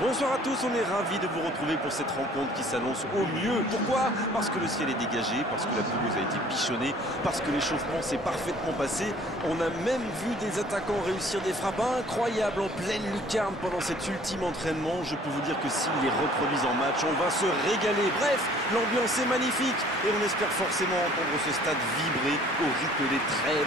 Bonsoir à tous, on est ravis de vous retrouver pour cette rencontre qui s'annonce au mieux. Pourquoi? Parce que le ciel est dégagé, parce que la pelouse a été bichonnée, parce que l'échauffement s'est parfaitement passé. On a même vu des attaquants réussir des frappes incroyables en pleine lucarne pendant cet ultime entraînement. Je peux vous dire que s'ils les reproduisent en match, on va se régaler. Bref, l'ambiance est magnifique et on espère forcément entendre ce stade vibrer au rythme des très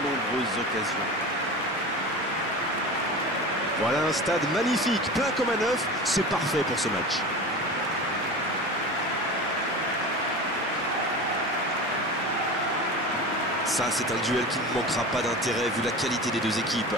nombreuses occasions. Voilà un stade magnifique, plein comme à neuf, c'est parfait pour ce match. Ça, c'est un duel qui ne manquera pas d'intérêt vu la qualité des deux équipes.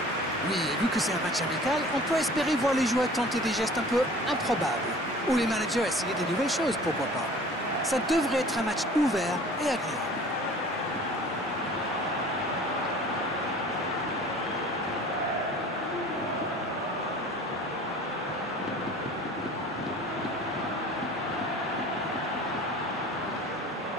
Oui, vu que c'est un match amical, on peut espérer voir les joueurs tenter des gestes un peu improbables. Ou les managers essayer des nouvelles choses, pourquoi pas. Ça devrait être un match ouvert et agréable.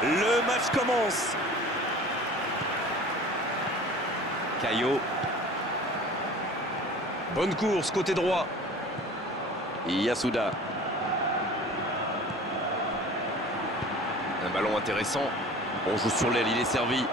Le match commence. Caillot. Bonne course, côté droit. Yasuda. Un ballon intéressant. On joue sur l'aile, il est servi.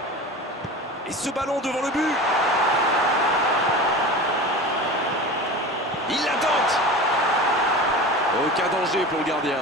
Et ce ballon devant le but. Il la tente. Aucun danger pour le gardien.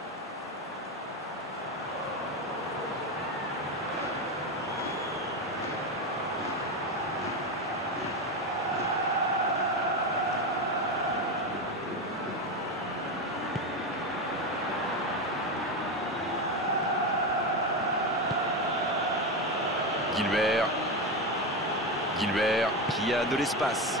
Gilbert qui a de l'espace.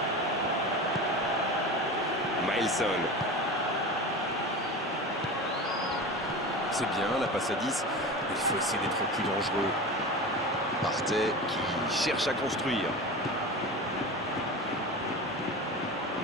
Mailson. C'est bien la passe à 10. Il faut essayer d'être plus dangereux. Partey qui cherche à construire.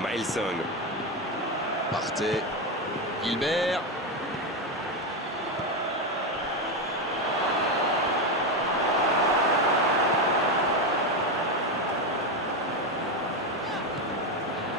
Mailson. Partey. Gilbert.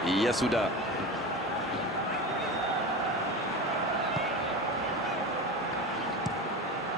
Yasuda.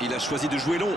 Il a choisi de jouer long.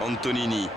Antonini.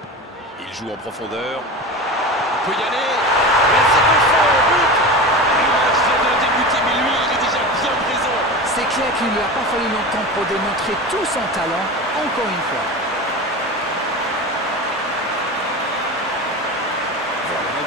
Il joue en profondeur. Il peut y aller. Mais c'est au fond, au but. Le match vient de débuter, mais lui, il est déjà bien présent. C'est clair qu'il ne lui a pas fallu longtemps pour démontrer tout son talent, encore une fois.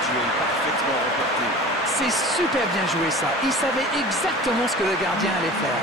Duel parfaitement remporté. C'est super bien joué ça. Il savait exactement ce que le gardien allait faire.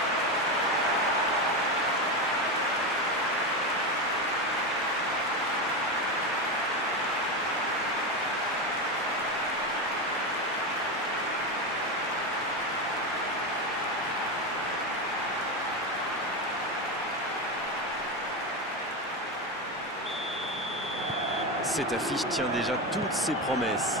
Cette affiche tient déjà toutes ses promesses.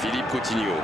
Philippe Coutinho.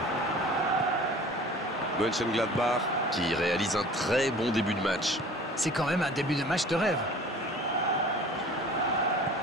Mönchengladbach qui réalise un très bon début de match. C'est quand même un début de match de rêve.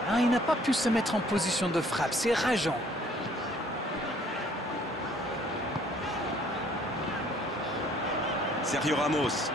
Ah, il n'a pas pu se mettre en position de frappe, c'est rageant. Sergio Ramos.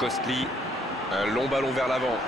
Costly, un long ballon vers l'avant.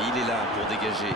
Il est là pour dégager.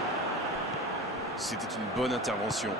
C'était une bonne intervention.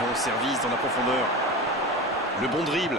Bon service dans la profondeur. Le bon dribble.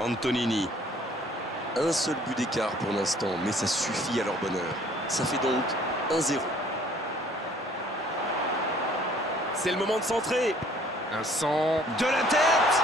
Antonini. Un seul but d'écart pour l'instant, mais ça suffit à leur bonheur. Ça fait donc 1-0. C'est le moment de centrer. Un centre de la tête.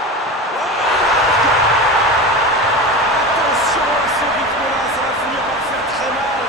Attention à ce rythme-là, ça va finir par faire très mal.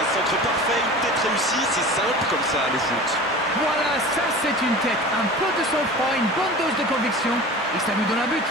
Un centre parfait, une tête réussie, c'est simple comme ça le foot. Voilà, ça c'est une tête. Un peu de sang-froid, une bonne dose de conviction. Et ça nous donne un but.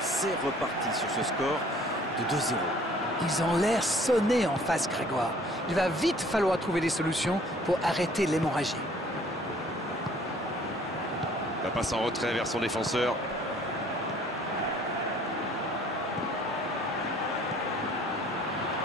C'est reparti sur ce score de 2-0. Ils ont l'air sonnés en face, Grégoire. Il va vite falloir trouver des solutions pour arrêter l'hémorragie. La passe en retrait vers son défenseur.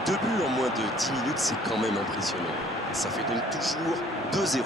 Deux buts en moins de 10 minutes, c'est quand même impressionnant. Ça fait donc toujours 2-0.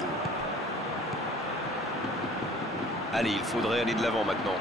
Allez, il faudrait aller de l'avant maintenant.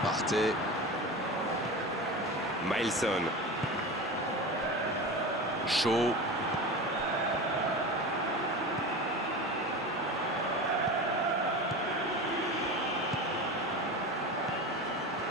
Partey. Milson. Shaw.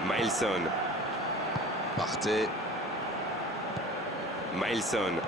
Milson. Partey. Milson.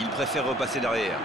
Il préfère repasser derrière.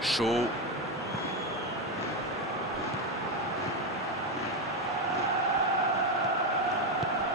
Shaw.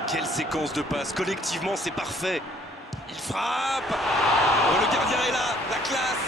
Quelle séquence de passes. Collectivement, c'est parfait. Il frappe. Oh, le gardien est là. La classe.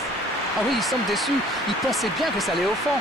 Ah oui, ils semblent déçus. Ils pensaient bien que ça allait au fond.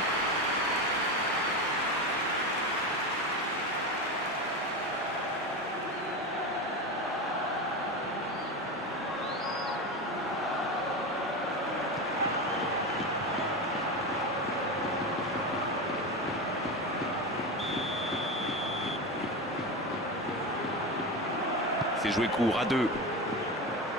C'est joué court à 2.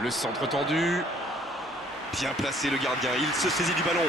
Le centre tendu. Bien placé le gardien, il se saisit du ballon.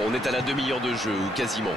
On est à la demi-heure de jeu, ou quasiment.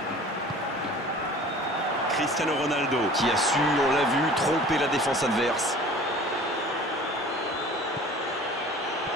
Cristiano Ronaldo, qui a su, on l'a vu, tromper la défense adverse.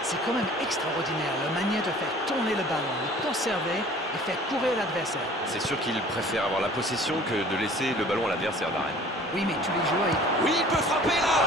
C'est quand même extraordinaire la manière de faire tourner le ballon, de conserver et faire courir l'adversaire. C'est sûr qu'il préfère avoir la possession que de laisser le ballon à l'adversaire d'arrêt. Oui, mais tous les joueurs... Oui, il peut frapper là.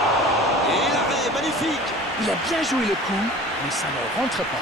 Et l'arrêt, magnifique. Il a bien joué le coup, mais ça ne rentre pas.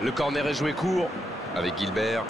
Le corner est joué court avec Gilbert.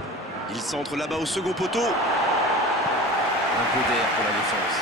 Il centre là-bas au second poteau. Un peu d'air pour la défense.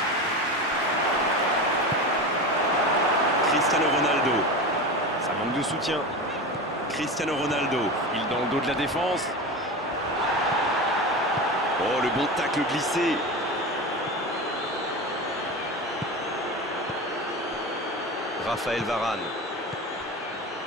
Cristiano Ronaldo. Ça manque de soutien. Cristiano Ronaldo. Il dans le dos de la défense. Oh, le bon tacle glissé. Raphaël Varane.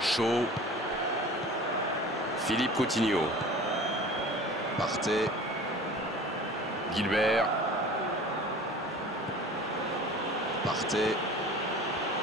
Shaw. Philippe Coutinho. Partey. Gilbert. Partey.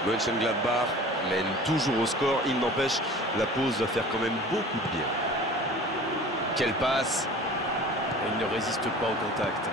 Mönchengladbach mène toujours au score. Il n'empêche, la pause va faire quand même beaucoup de bien. Quelle passe. Il ne résiste pas au contact.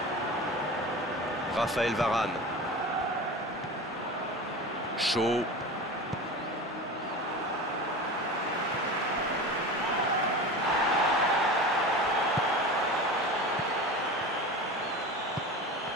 Raphaël Varane. Shaw.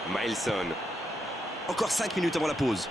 Milson. Encore 5 minutes avant la pause.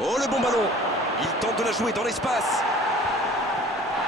Oh, le bon ballon. Il tente de la jouer dans l'espace.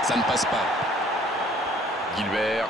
Ça ne passe pas. Gilbert.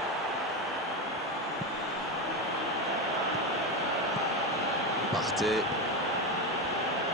Partey.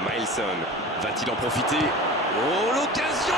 Milson. Va-t-il en profiter? Oh, l'occasion!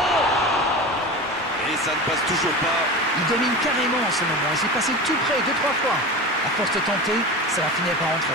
Et ça ne passe toujours pas. Il domine carrément en ce moment. Il s'est passé tout près 2-3 fois. À force de tenter, ça va finir par entrer.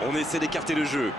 On essaie d'écarter le jeu.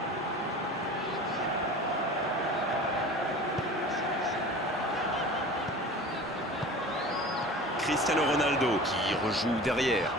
Cristiano Ronaldo qui rejoue derrière.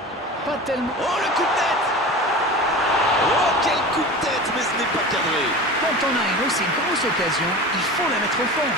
Pas tellement. Oh, le coup de tête! Oh, quel coup de tête, mais ce n'est pas cadré. Quand on a une aussi grosse occasion, il faut la mettre au fond.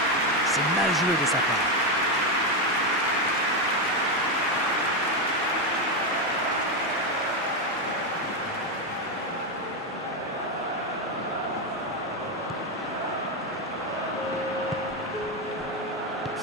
C'est mal joué de sa part.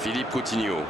Philippe Coutinho.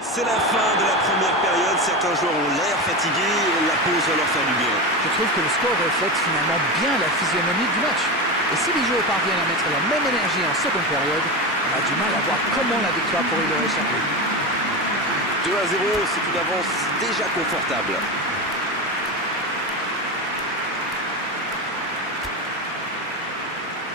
C'est la fin de la première période. Certains joueurs ont l'air fatigués. La pause va leur faire du bien. Je trouve que le score reflète finalement bien la physionomie du match. Et si les joueurs parviennent à mettre la même énergie en seconde période, on a du mal à voir comment la victoire pourrait leur échapper. 2-0, c'est une avance déjà confortable.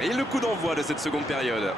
Et le coup d'envoi de cette seconde période.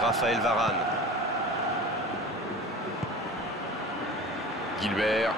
Raphaël Varane. Gilbert.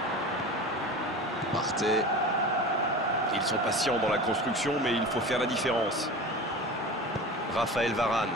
Partey. Ils sont patients dans la construction, mais il faut faire la différence. Raphaël Varane.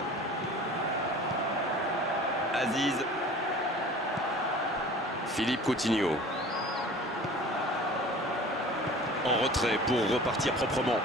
Aziz. Philippe Coutinho. En retrait pour repartir proprement.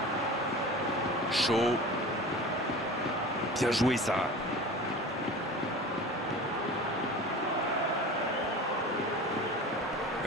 Chaud. Bien joué ça.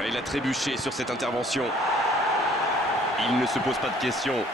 Il a trébuché sur cette intervention. Il ne se pose pas de questions.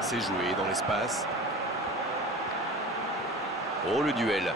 C'est joué dans l'espace. Oh, le duel.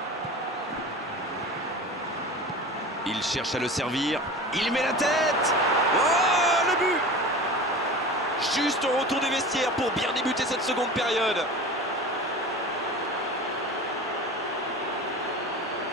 Il cherche à le servir. Il met la tête. Oh, le but. Juste au retour des vestiaires pour bien débuter cette seconde période.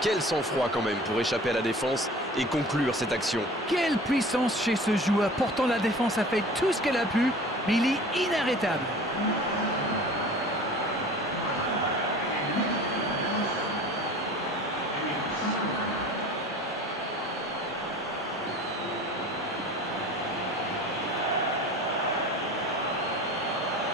Quel sang-froid quand même pour échapper à la défense et conclure cette action. Quelle puissance chez ce joueur. Pourtant, la défense a fait tout ce qu'elle a pu, mais il est inarrêtable.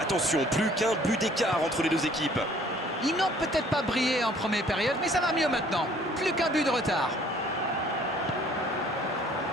Attention, plus qu'un but d'écart entre les deux équipes. Ils n'ont peut-être pas brillé en première période, mais ça va mieux maintenant. Plus qu'un but de retard.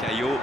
Caillot.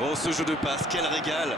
Oh, ce jeu de passe, quel régal.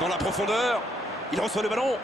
Dans la profondeur, il reçoit le ballon.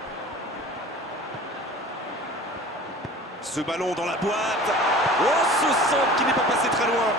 Ce ballon dans la boîte. Oh, ce centre qui n'est pas passé très loin.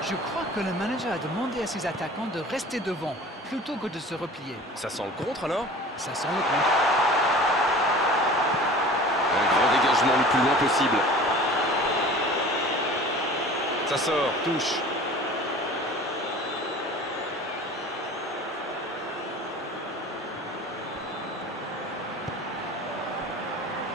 Je crois que le manager a demandé à ses attaquants de rester devant, plutôt que de se replier. Ça sent le contre alors? Ça sent le contre. Un grand dégagement le plus loin possible. Ça sort, touche.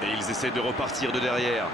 Et ils essaient de repartir de derrière.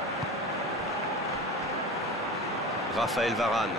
Raphaël Varane.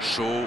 Chaud.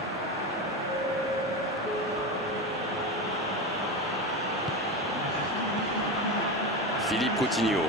Philippe Coutinho.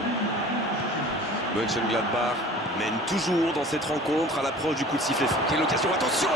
Mönchengladbach mène toujours dans cette rencontre à l'approche du coup de sifflet. Quelle occasion, attention!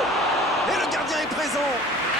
Et le gardien est présent!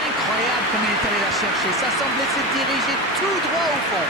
Incroyable comme il est allé la chercher. Ça semblait se diriger tout droit au fond.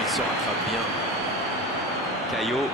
Il se rattrape bien. Caillot.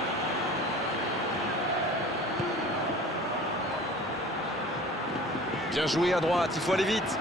Bien joué à droite, il faut aller vite.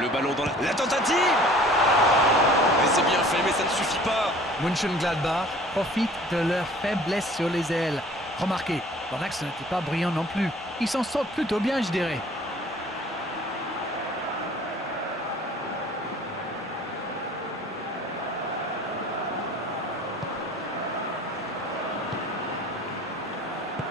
Le ballon dans la tentative. Mais c'est bien fait, mais ça ne suffit pas. Mönchengladbach profite de leur faiblesse sur les ailes. Remarquez, dans l'axe, ce n'était pas brillant non plus. Ils s'en sortent plutôt bien, je dirais.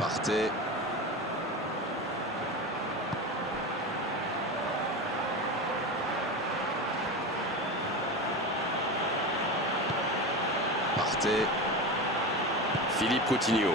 Partey. Partey. Philippe Coutinho.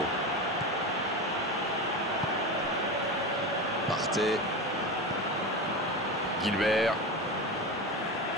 Partey. Gilbert.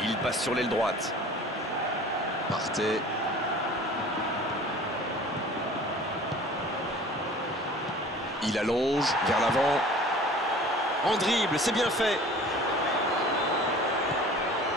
Il passe sur l'aile droite. Partey. Il allonge vers l'avant. En dribble, c'est bien fait.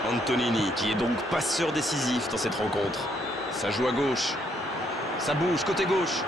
Antonini. Qui est donc passeur décisif dans cette rencontre. Ça joue à gauche. Ça bouge, côté gauche.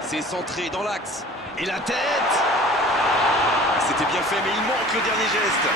C'est centré dans l'axe. Et la tête! C'était bien fait, mais il manque le dernier geste.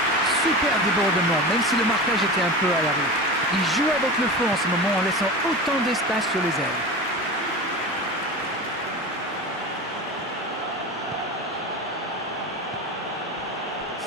Super débordement, même si le marquage était un peu à l'arrêt. Il joue avec le feu en ce moment en laissant autant d'espace sur les ailes.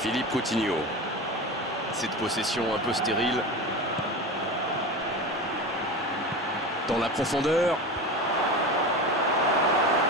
Philippe Coutinho. Cette possession un peu stérile. Dans la profondeur.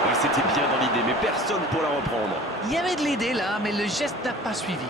Ouais, c'était bien dans l'idée, mais personne pour la reprendre. Il y avait de l'idée là, mais le geste n'a pas suivi.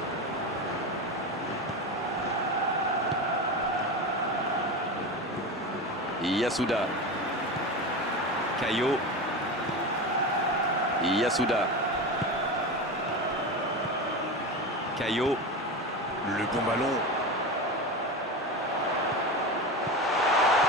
Yasuda. Caio. Yasuda. Caio. Le bon ballon.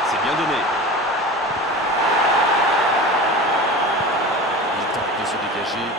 C'est bien donné. Il tente de se dégager.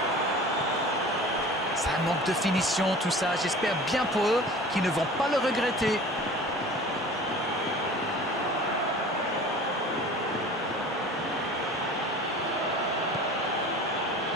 Ça manque de finition tout ça. J'espère bien pour eux qu'ils ne vont pas le regretter.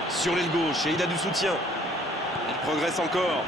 Sur l'aile gauche et il a du soutien. Il progresse encore.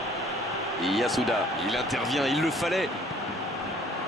Yasuda. Il intervient, il le fallait.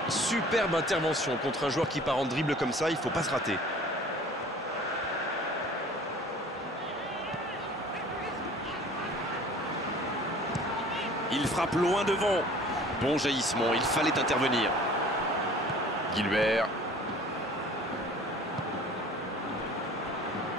Superbe intervention contre un joueur qui part en dribble comme ça, il ne faut pas se rater. Il frappe loin devant. Bon jaillissement, il fallait intervenir. Gilbert.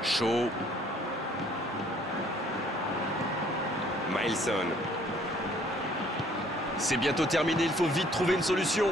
Shaw. Milson. C'est bientôt terminé, il faut vite trouver une solution.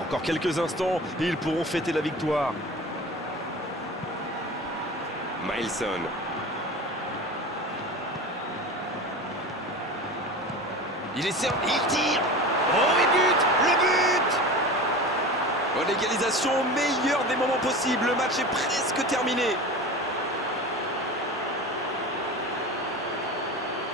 Encore quelques instants et ils pourront fêter la victoire. Milson. Il est servi, il tire. Oh, il bute, le but. Oh, l'égalisation au meilleur des moments possibles. Le match est presque terminé.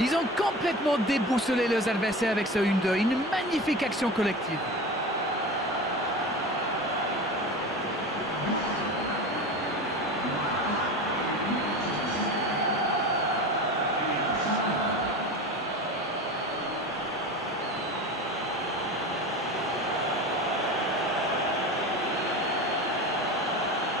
Ils ont complètement déboussolé leurs adversaires avec ce 1-2. Une magnifique action collective.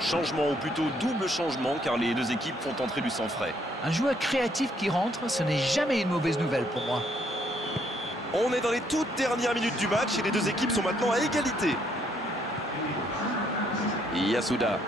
Changement, ou plutôt double changement, car les deux équipes font entrer du sang frais. Un joueur créatif qui rentre, ce n'est jamais une mauvaise nouvelle pour moi. On est dans les toutes dernières minutes du match et les deux équipes sont maintenant à égalité. Yasuda.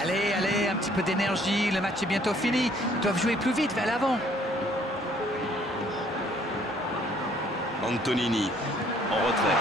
Allez, allez, un petit peu d'énergie, le match est bientôt fini. Ils doivent jouer plus vite vers l'avant. Antonini. En retrait.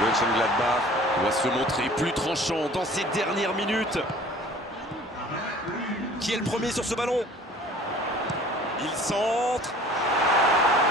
Mönchengladbach Doit se montrer plus tranchant dans ces dernières minutes. Qui est le premier sur ce ballon? Il centre.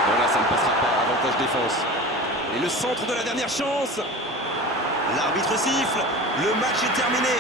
Voilà, ça ne passera pas. Avantage défense. Et le centre de la dernière chance. L'arbitre siffle. Le match est terminé.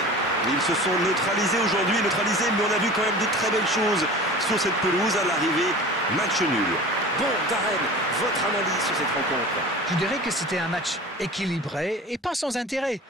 Ils se sont neutralisés aujourd'hui, mais on a vu quand même de très belles choses sur cette pelouse à l'arrivée. Match nul. Bon, Darren, votre analyse sur cette rencontre? Je dirais que c'était un match équilibré et pas sans intérêt.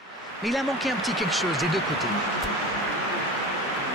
Mais il a manqué un petit quelque chose des deux côtés.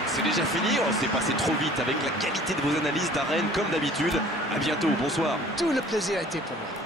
C'est déjà fini, oh, c'est passé trop vite avec la qualité de vos analyses, Darren, comme d'habitude. À bientôt, bonsoir. Tout le plaisir a été pour moi.